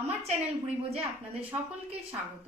আমার চ্যানেল ভুরিভোজে আপনাদের সকলকে স্বাগত।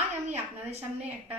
আজ আমি আপনাদের সামনে একটা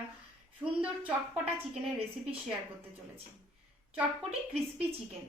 সুন্দর চটপটা চিকেনের রেসিপি শেয়ার করতে চলেছি। চটপটি ক্রিস্পি চিকেন।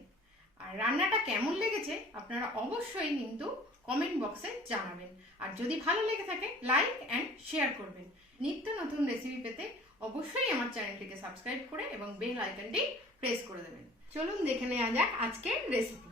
আর রান্নাটা কেমন লেগেছে আপনারা অবশ্যই কিন্তু কমেন্ট বক্সে জানাবেন। আর যদি ভালো লেগে থাকে লাইক অ্যান্ড শেয়ার করবেন। নিত্য নতুন রেসিপি পেতে অবশ্যই আমার চ্যানেলটিকে সাবস্ক্রাইব করে এবং বেল আইকনটি প্রেস করে দেবেন। চলুন দেখে নেওয়া যাক আজকের রেসিপি।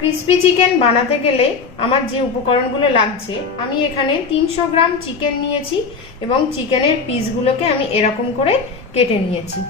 ক্রিস্পি চিকেন বানাতে গেলে আমার যে উপকরণগুলো লাগছে, আমি এখানে 300 গ্রাম চিকেন নিয়েছি এবং চিকেনের পিসগুলোকে আমি এরকম করে কেটে নিয়েছি।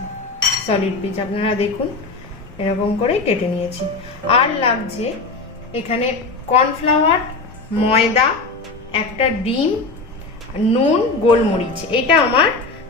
সলিড পিস আপনারা দেখুন, এরকম করে কেটে নিয়েছি। আর লাগছে এখানে কর্নফ্লাওয়ার, ময়দা, একটা ডিম, নুন, গোলমরিচ। এটা আমার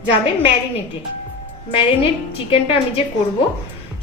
যাবে ম্যারিনেট চিকেনটা আমি যে করব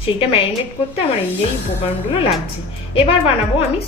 সেইটা ম্যারিনেট করতে আমার এই উপকরণগুলো লাগছে। এবার বানাবো আমি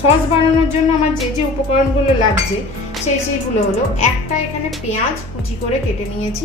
সস বানানোর জন্য আমার যে উপকরণগুলো লাগছে সেইগুলো হলো, একটা এখানে পেঁয়াজ কুচি করে কেটে নিয়েছি,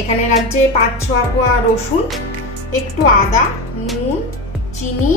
এখানে লাগছে 5-6 কোয়া রসুন, একটু আদা, নুন, চিনি,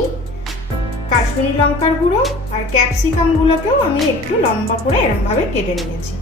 কাশ্মীরি লঙ্কার গুঁড়ো আর ক্যাপসিকামগুলোকেও আমি একটু লম্বা করে এরমভাবে কেটে নিয়েছি।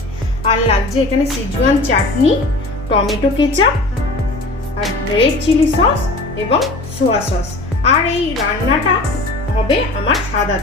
আর লাগছে এখানে সিজুয়ান চাটনি, টমেটো কেচাপ আর রেড চিলি সস এবং সোয়া সস। আর এই রান্নাটা হবে আমার সাদা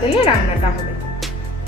তেলে রান্নাটা হবে।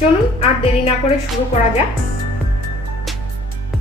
চলুন আর দেরি না করে শুরু করা যাক।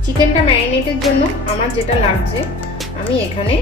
চিকেনটা ম্যারিনেটের জন্য আমার যেটা লাগছে, আমি এখানে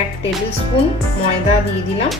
1 টেবিল স্পুন ময়দা দিয়ে দিলাম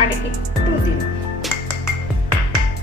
আর একটু দিলাম,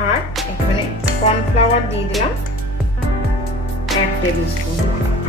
আর এখানে কর্নফ্লাওয়ার দিয়ে দিলাম 1 টেবিল স্পুন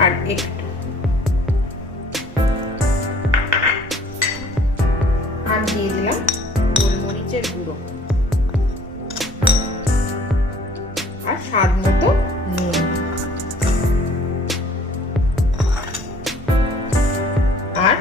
আর একটু, আর দিয়ে দিলাম গোলমরিচের গুঁড়ো আর স্বাদ মতো নুন। আর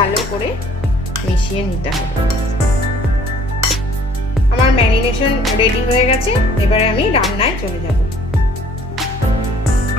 ভালো করে মিশিয়ে নিতে হবে। আমার ম্যারিনেশন রেডি হয়ে গেছে, এবারে আমি রান্নায় চলে যাব।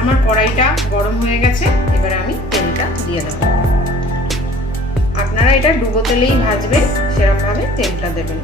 আমার কড়াইটা গরম হয়ে গেছে, এবারে আমি তেলটা দিয়ে দেব। আপনারা এটা ডুবো তেলেই ভাজবেন, সেরকম ভাবে তেলটা দেবেন।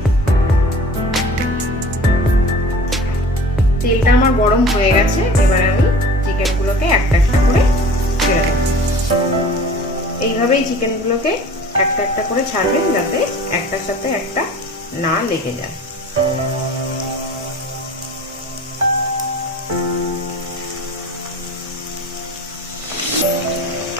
তেলটা আমার গরম হয়ে গেছে, এবারে আমি চিকেনগুলোকে একটা একটা করে ছেড়ে দেব। এইভাবেই চিকেনগুলোকে একটা একটা করে ছাড়বেন, যাতে একটার সাথে একটা না লেগে যায়।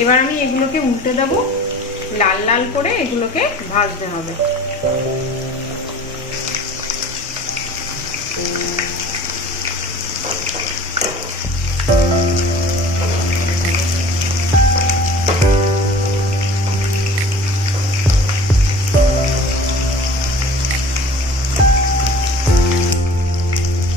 এবার আমি এগুলোকে উল্টে দেব, লাল লাল করে এগুলোকে ভাজতে হবে।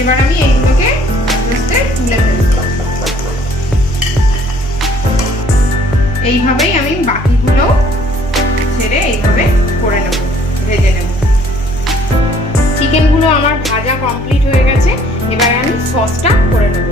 এবার আমি এইগুলোকে আস্তে আস্তে তুলে ফেলব। এইভাবেই আমি বাকিগুলো ছেড়ে এইভাবে করে নেব, ভেজে নেব। চিকেনগুলো আমার ভাজা কমপ্লিট হয়ে গেছে, এবার আমি সসটা করে নেব।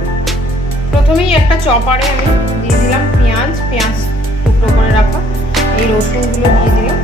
প্রথমেই একটা চপারে আমি দিয়ে দিলাম পেঁয়াজ টুকরো করে রাখা, এই রসুনগুলো দিয়ে দিলাম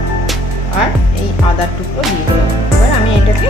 আর এই আদার টুকরো দিয়ে দিলাম। এবার আমি এটাকে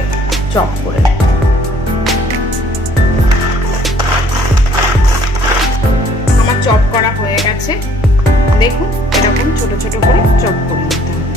চপ করে নেব। চপ করা হয়ে গেছে, দেখুন এরকম ছোট ছোট করে চপ করে নিতে হবে।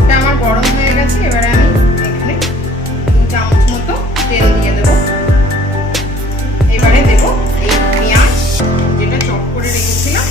এটা আমার গরম হয়ে গেছে, এবারে আমি এখানে 2 চামচ মতো তেল দিয়ে দেব। এবারে দেব এই পেঁয়াজ যেটা চপ করে রেখেছিলাম,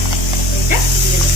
এটা দিয়ে দেব।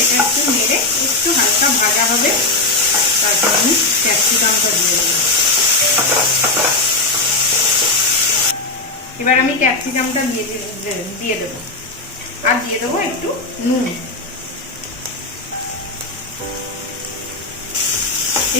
এটা একটু নেড়ে একটু হালকা ভাজা হবে, তারপর আমি ক্যাপসিকামটা দিয়ে দেবো। এবার আমি ক্যাপসিকামটা দিয়ে দেবো আর দিয়ে দেবো একটু নুন।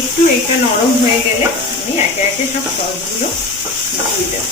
একটু এটা নরম হয়ে গেলে আমি একে একে সব সসগুলো দিয়ে দেব।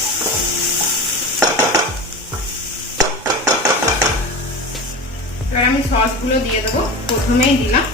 এবার আমি সসগুলো দিয়ে দেবো। প্রথমেই দিলাম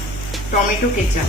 টমেটো কেচাপ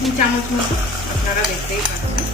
2 চামচ মতো, আপনারা দেখতেই পাচ্ছেন।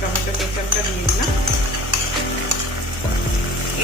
টমেটো কেচাপটা দিয়ে দিলাম।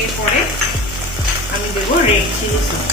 এরপরে আমি দেবো রেড চিলি সস,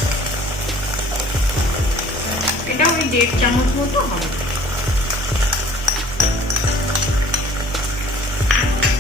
এটা ওই 1.5 চামচ মতো হবে।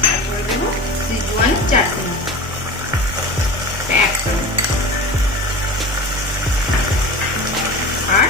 তারপরে দেবো সিজওয়ান চাটনি 1 চামচ, আর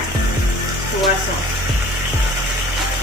সোয়া সস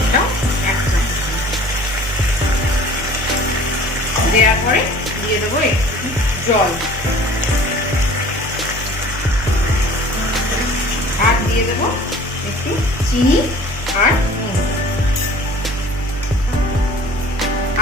এটাও 1 চামচ। দেওয়ার পরে দিয়ে দেবো একটু জল, আর দিয়ে দেবো একটু চিনি আর নুন,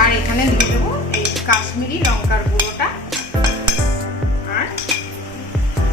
আর এখানে দিয়ে দেবো এই কাশ্মীরি লঙ্কার গুঁড়োটা, আর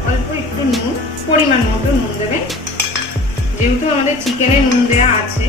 অল্প একটু নুন, পরিমাণ মতো নুন দেবেন, যেহেতু আমাদের চিকেনে নুন দেওয়া আছে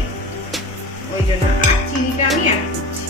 ওই জন্য। আর চিনিটা আমি অ্যাড করছি।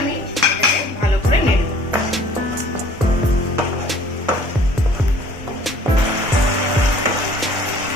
আমি এটাকে ভালো করে নেড়ে দেবো।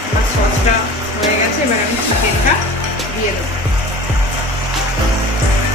আমার সসটা হয়ে গেছে, এবার আমি চিকেনটা দিয়ে দেবো,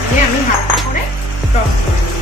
দিয়ে আমি হালকা করে টস করে দেবো।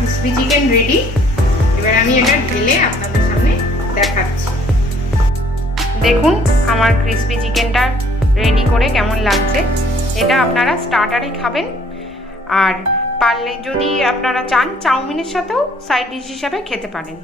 Crispy chicken ready. এবার আমি এটা ঢেলে আপনাদের সামনে দেখাচ্ছি। দেখুন আমার ক্রিসপি চিকেনটা রেডি করে কেমন লাগছে। এটা আপনারা স্টার্টারে খাবেন, আর পারলে যদি আপনারা চান চাউমিনের সাথেও সাইড ডিশ হিসাবে খেতে পারেন।